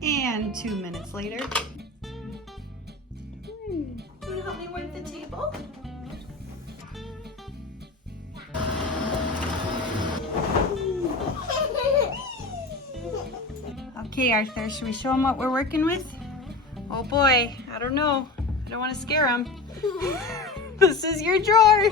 And 2 minutes later. You want to help me work the table? Okay, Arthur, should we show him what we're working with? Oh boy, I don't know. I don't want to scare him. This is your drawer.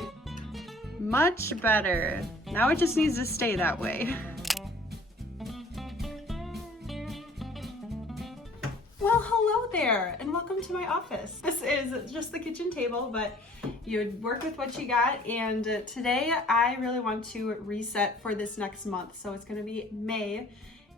Much better. Now it just needs to stay that way. Well, hello there, and welcome to my office. This is just the kitchen table, but you work with what you got, and today I really want to reset for this next month. So it's going to be May,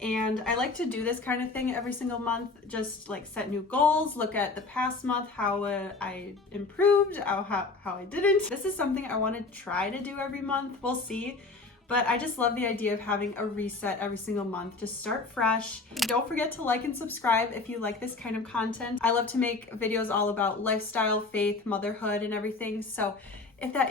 and I like to do this kind of thing every single month, just like set new goals, look at the past month, how I improved, how I didn't. This is something I want to try to do every month. We'll see. But I just love the idea of having a reset every single month. Just start fresh. Don't forget to like and subscribe if you like this kind of content. I love to make videos all about lifestyle, faith, motherhood, and everything. So if that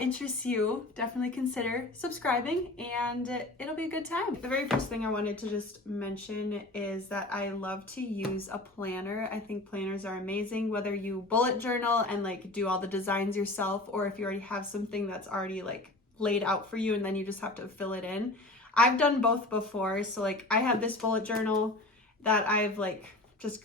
interests you, definitely consider subscribing and it'll be a good time. The very first thing I wanted to just mention is that I love to use a planner. I think planners are amazing, whether you bullet journal and like do all the designs yourself, or if you already have something that's already like laid out for you and then you just have to fill it in. I've done both before. So like I have this bullet journal that I've like just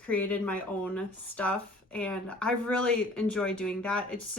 created my own stuff, and I've really enjoyed doing that. It's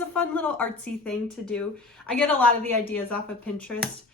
a fun little artsy thing to do. I get a lot of the ideas off of Pinterest.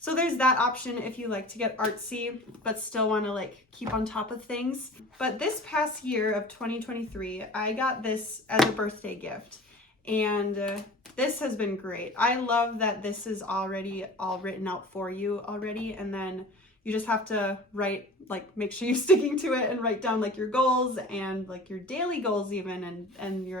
So there's that option if you like to get artsy but still want to like keep on top of things. But this past year of 2023, I got this as a birthday gift. And this has been great. I love that this is already all written out for you already. And then you just have to write, like make sure you're sticking to it and write down like your goals and like your daily goals even, and your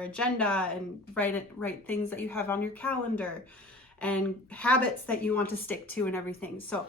agenda, and write things that you have on your calendar and habits that you want to stick to and everything. So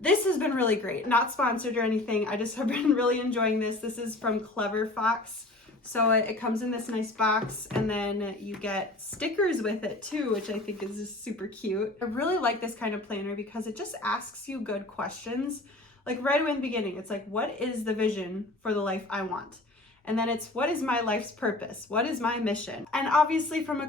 this has been really great. Not sponsored or anything. I just have been really enjoying this. This is from Clever Fox. So it comes in this nice box, and then you get stickers with it too, which I think is just super cute. I really like this kind of planner because it just asks you good questions. Like right away in the beginning, it's like, what is the vision for the life I want? And then it's, what is my life's purpose? What is my mission? And obviously from a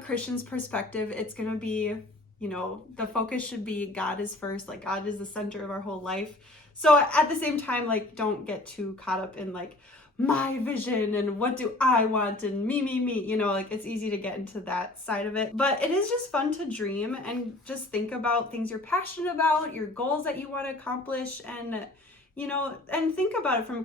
Christian's perspective, it's gonna be, you know, the focus should be God is first, like God is the center of our whole life. So at the same time, like don't get too caught up in like, my vision and what do I want and me, you know, like it's easy to get into that side of it. But it is just fun to dream and just think about things you're passionate about, your goals that you want to accomplish, and, you know, and think about it from a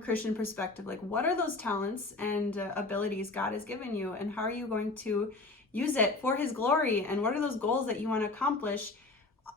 Christian perspective. Like, what are those talents and abilities God has given you, and how are you going to use it for His glory? And what are those goals that you want to accomplish?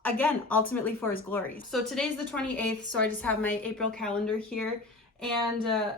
Again, ultimately for His glory. So today's the 28th, so I just have my April calendar here, and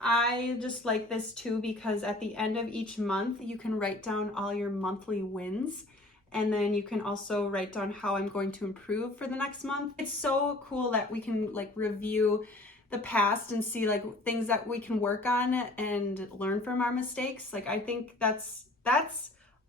I just like this too because at the end of each month, you can write down all your monthly wins. And then you can also write down how I'm going to improve for the next month. It's so cool that we can like review the past and see like things that we can work on and learn from our mistakes. Like I think that's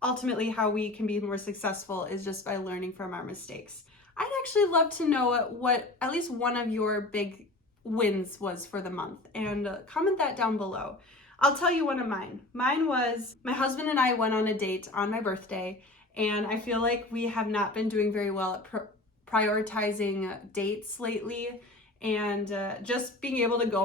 ultimately how we can be more successful, is just by learning from our mistakes. I'd actually love to know what at least one of your big wins was for the month, and comment that down below. I'll tell you one of mine. Mine was my husband and I went on a date on my birthday, and I feel like we have not been doing very well at prioritizing dates lately, and just being able to go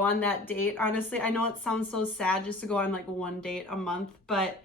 on that date, honestly, I know it sounds so sad just to go on like one date a month, but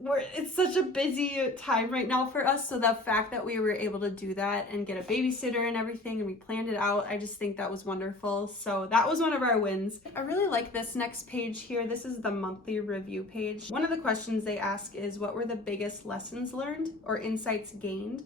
it's such a busy time right now for us. So the fact that we were able to do that and get a babysitter and everything, and we planned it out, I just think that was wonderful. So that was one of our wins. I really like this next page here. This is the monthly review page. One of the questions they ask is, what were the biggest lessons learned or insights gained?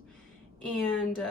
And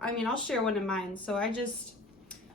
I mean, I'll share one of mine. So I just,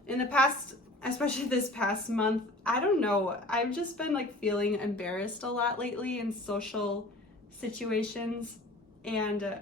in the past, especially this past month, I don't know, I've just been like feeling embarrassed a lot lately in social situations. And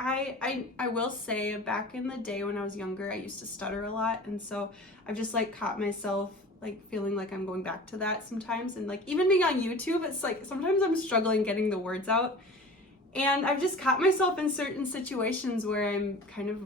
I will say, back in the day when I was younger, I used to stutter a lot, and so I've just like caught myself like feeling like I'm going back to that sometimes. And like even being on YouTube, it's like sometimes I'm struggling getting the words out, and I've just caught myself in certain situations where I'm kind of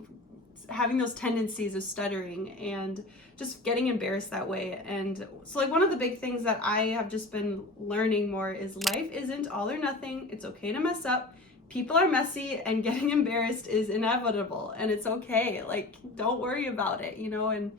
having those tendencies of stuttering and just getting embarrassed that way. And so like one of the big things that I have just been learning more is life isn't all or nothing. It's okay to mess up. People are messy, and getting embarrassed is inevitable, and it's okay. Like, don't worry about it, and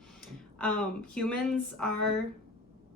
humans are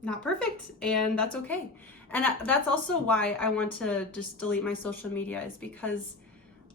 not perfect, and that's okay. And that's also why I want to just delete my social media, is because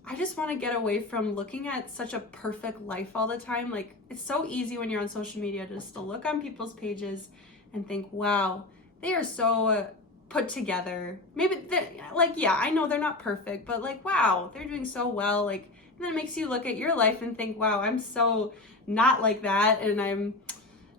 I just want to get away from looking at such a perfect life all the time. Like, it's so easy when you're on social media just to look on people's pages and think, wow, they are so put together. Maybe like, yeah, I know they're not perfect, but like, wow, they're doing so well. Like, and then it makes you look at your life and think, wow, I'm so not like that, and I'm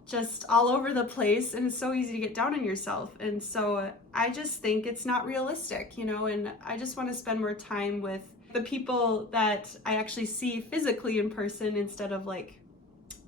just all over the place, and it's so easy to get down on yourself. And so I just think it's not realistic, and I just want to spend more time with the people that I actually see physically in person, instead of like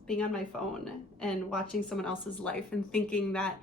being on my phone and watching someone else's life and thinking that,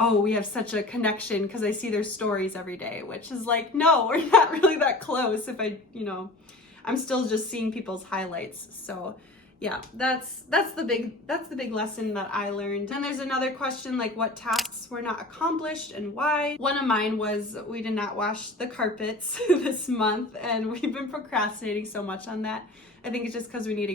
oh, we have such a connection because I see their stories every day, which is like, no, we're not really that close. If I'm still just seeing people's highlights. So yeah, that's the big lesson that I learned. And there's another question, like, what tasks were not accomplished and why? One of mine was we did not wash the carpets this month, and we've been procrastinating so much on that. I think it's just because we need to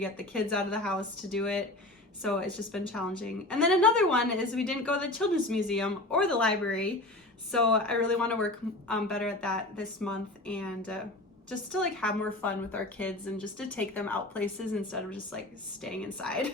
get the kids out of the house to do it. So it's just been challenging. And then another one is we didn't go to the Children's Museum or the library. So I really want to work better at that this month, and just to like have more fun with our kids and just to take them out places instead of just like staying inside.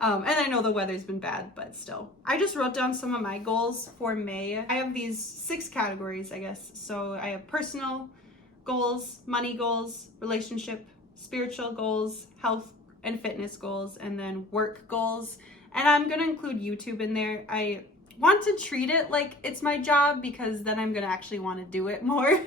And I know the weather's been bad, but still. I just wrote down some of my goals for May. I have these 6 categories, I guess. So I have personal goals, money goals, relationship, spiritual goals, health and fitness goals, and then work goals. And I'm gonna include YouTube in there. I want to treat it like it's my job, because then I'm gonna actually want to do it more.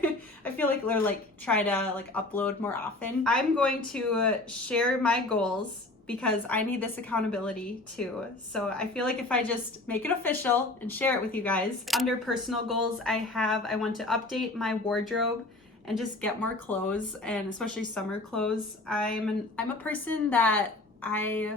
I feel like they're like try to like upload more often. I'm going to share my goals because I need this accountability too. So I feel like if I just make it official and share it with you guys. Under personal goals, I want to update my wardrobe and just get more clothes, and especially summer clothes. I'm a person that I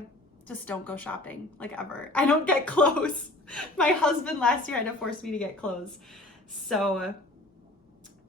just don't go shopping, like, ever. I don't get clothes. My husband last year had to force me to get clothes. So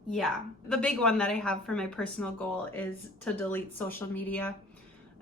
yeah, the big one that I have for my personal goal is to delete social media,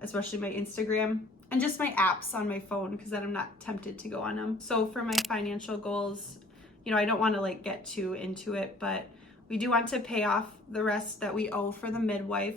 especially my Instagram and just my apps on my phone, because then I'm not tempted to go on them. So for my financial goals, I don't want to like get too into it, but we do want to pay off the rest that we owe for the midwife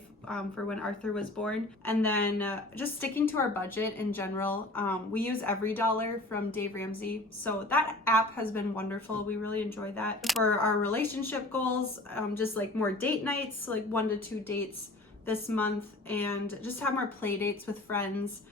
for when Arthur was born. And then just sticking to our budget in general. We use EveryDollar from Dave Ramsey. So that app has been wonderful. We really enjoy that. For our relationship goals, just like more date nights, like 1 to 2 dates this month, and just have more play dates with friends,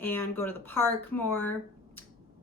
and go to the park more,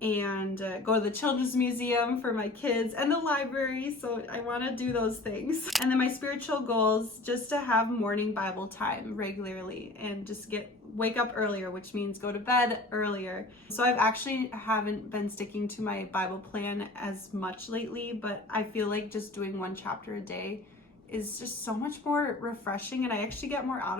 and go to the Children's Museum for my kids, and the library. So I want to do those things. And then my spiritual goals, just to have morning Bible time regularly, and just wake up earlier, which means go to bed earlier. So I've actually haven't been sticking to my Bible plan as much lately, but I feel like just doing 1 chapter a day is just so much more refreshing, and I actually get more out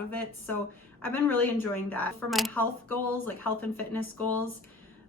of it. So I've been really enjoying that. For my health goals, like health and fitness goals,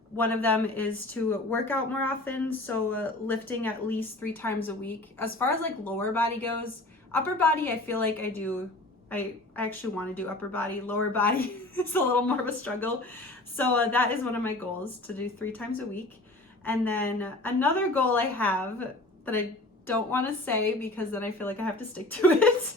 one of them is to work out more often, so lifting at least 3 times a week. As far as like lower body goes, upper body, I feel like I actually want to do upper body. Lower body is a little more of a struggle. So that is one of my goals, to do 3 times a week. And then another goal I have that I don't want to say, because then I feel like I have to stick to it.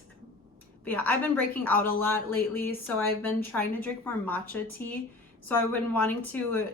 But yeah, I've been breaking out a lot lately, so I've been trying to drink more matcha tea. So I've been wanting to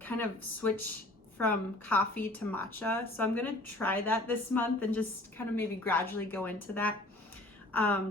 kind of switch from coffee to matcha. So I'm gonna try that this month and just kind of maybe gradually go into that,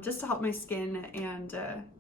just to help my skin. And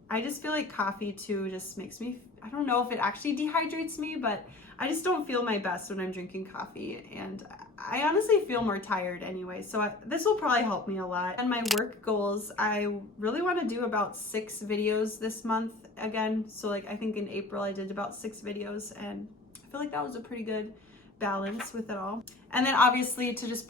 I just feel like coffee too just makes me, I don't know if it actually dehydrates me, but I just don't feel my best when I'm drinking coffee, and I honestly feel more tired anyway. So this will probably help me a lot. And my work goals, I really want to do about 6 videos this month again. So like I think in April I did about 6 videos, and I feel like that was a pretty good balance with it all. And then obviously to just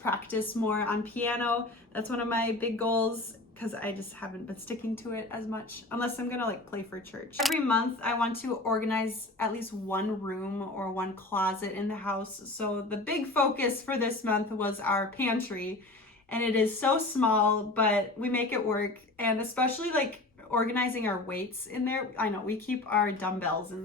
practice more on piano. That's one of my big goals, because I just haven't been sticking to it as much unless I'm gonna like play for church. Every month I want to organize at least one room or one closet in the house. So the big focus for this month was our pantry, and it is so small, but we make it work. And especially like organizing our weights in there. I know we keep our dumbbells in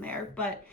there, but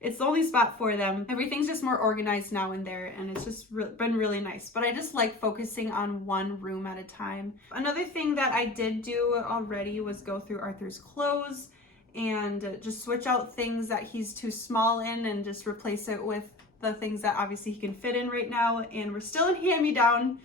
it's the only spot for them. Everything's just more organized now in there, and it's just been really nice. But I just like focusing on one room at a time. Another thing that I did do already was go through Arthur's clothes and just switch out things that he's too small in and just replace it with the things that obviously he can fit in right now. And we're still in hand-me-down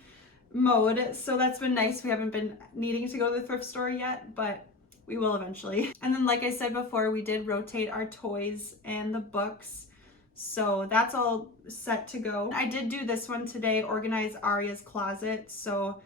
mode, so that's been nice. We haven't been needing to go to the thrift store yet, but we will eventually. And then like I said before, we did rotate our toys and the books. So that's all set to go. I did do this one today, organize Arya's closet. So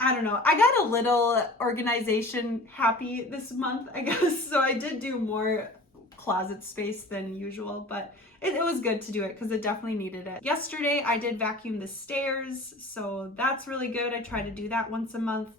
I don't know, I got a little organization happy this month, I guess. So I did do more closet space than usual, but it was good to do it because it definitely needed it. Yesterday I did vacuum the stairs, so that's really good. I try to do that once a month.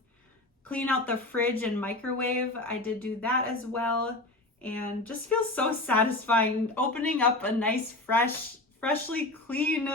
Clean out the fridge and microwave. I did do that as well, and just feels so satisfying. Opening up a nice, freshly clean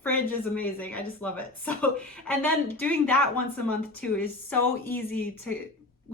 fridge is amazing. I just love it. So, and then doing that once a month too is so easy to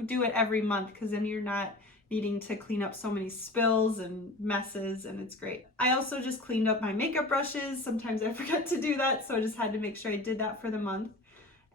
do it every month because then you're not needing to clean up so many spills and messes, and it's great. I also just cleaned up my makeup brushes. Sometimes I forget to do that, so I just had to make sure I did that for the month.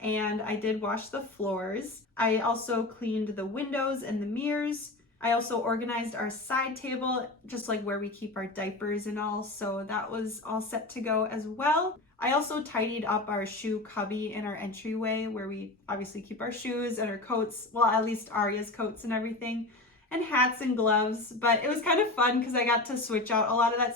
And I did wash the floors. I also cleaned the windows and the mirrors. I also organized our side table, just like where we keep our diapers and all, so that was all set to go as well. I also tidied up our shoe cubby in our entryway where we obviously keep our shoes and our coats, well, at least Arya's coats and everything, and hats and gloves. But it was kind of fun because I got to switch out a lot of that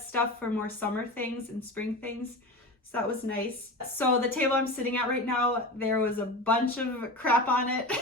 stuff for more summer things and spring things. So that was nice. So the table I'm sitting at right now, there was a bunch of crap on it.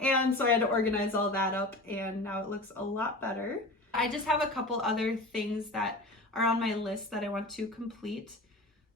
And so I had to organize all that up, and now it looks a lot better. I just have a couple other things that are on my list that I want to complete.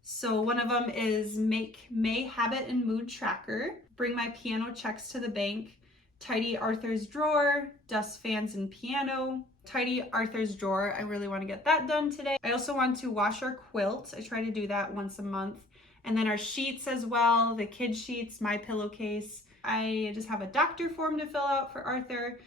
So one of them is make May habit and mood tracker, bring my piano checks to the bank, tidy Arthur's drawer, dust fans and piano, tidy Arthur's drawer. I really want to get that done today. I also want to wash our quilt. I try to do that once a month. And then our sheets as well, the kid sheets, my pillowcase. I just have a doctor form to fill out for Arthur.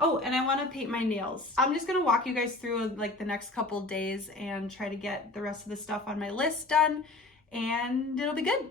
Oh, and I want to paint my nails. I'm just going to walk you guys through like the next couple days and try to get the rest of the stuff on my list done, and it'll be good.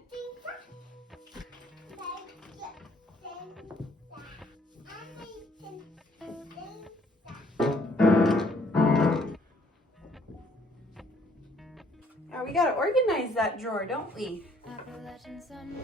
Now we gotta organize that drawer, don't we?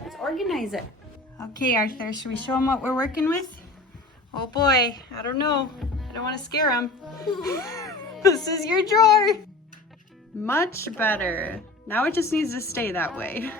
Let's organize it. Okay, Arthur, should we show him what we're working with? Oh boy, I don't know. I don't want to scare him. This is your drawer. Much better. Now it just needs to stay that way.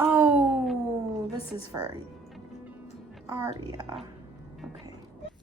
Oh, this is for Arya. Okay.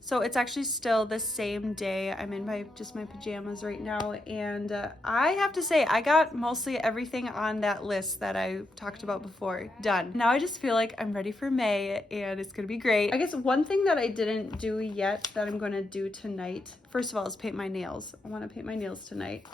So it's actually still the same day. I'm in my pajamas right now, and I have to say I got mostly everything on that list that I talked about before done. Now I just feel like I'm ready for May, and it's gonna be great. I guess one thing that I didn't do yet that I'm gonna do tonight, first of all, is paint my nails. I want to paint my nails tonight,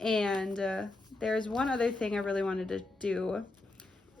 and there's one other thing I really wanted to do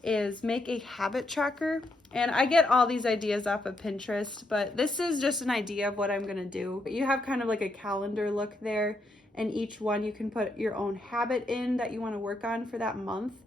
is make a habit tracker. And I get all these ideas off of Pinterest, but this is just an idea of what I'm gonna do. You have kind of like a calendar look there, and each one you can put your own habit in that you wanna work on for that month.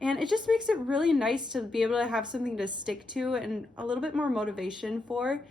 And it just makes it really nice to be able to have something to stick to and a little bit more motivation for.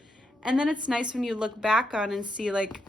And then it's nice when you look back on and see like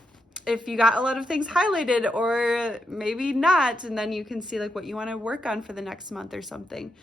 if you got a lot of things highlighted or maybe not, and then you can see like what you wanna work on for the next month or something.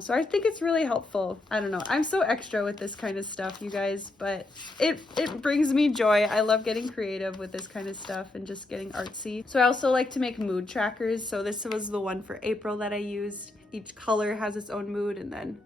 So I think it's really helpful. I don't know. I'm so extra with this kind of stuff, you guys, but it brings me joy. I love getting creative with this kind of stuff and just getting artsy. So I also like to make mood trackers. So this was the one for April that I used. Each color has its own mood, and then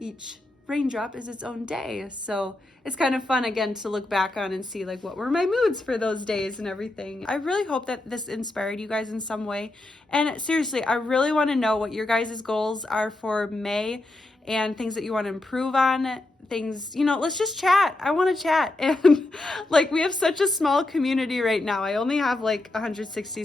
each raindrop is its own day. So it's kind of fun again to look back on and see like what were my moods for those days and everything. I really hope that this inspired you guys in some way. And seriously, I really want to know what your guys' goals are for May and things that you want to improve on. Things, you know, let's just chat. I want to chat. And like, we have such a small community right now. I only have like 160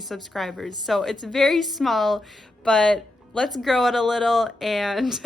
subscribers. So it's very small, but let's grow it a little. And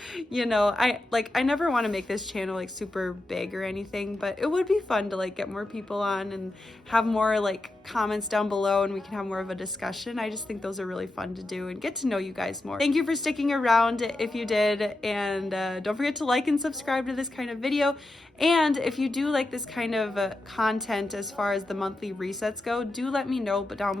you know, I never want to make this channel like super big or anything, but it would be fun to like get more people on and have more like comments down below, and we can have more of a discussion. I just think those are really fun to do and get to know you guys more. Thank you for sticking around if you did, and don't forget to like and subscribe to this kind of video. And if you do like this kind of content as far as the monthly resets go, do let me know down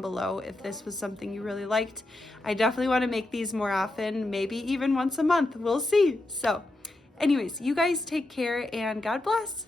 below if this was something you really liked. I definitely want to make these more often, maybe even once a month. We'll see. So anyways, you guys take care and God bless.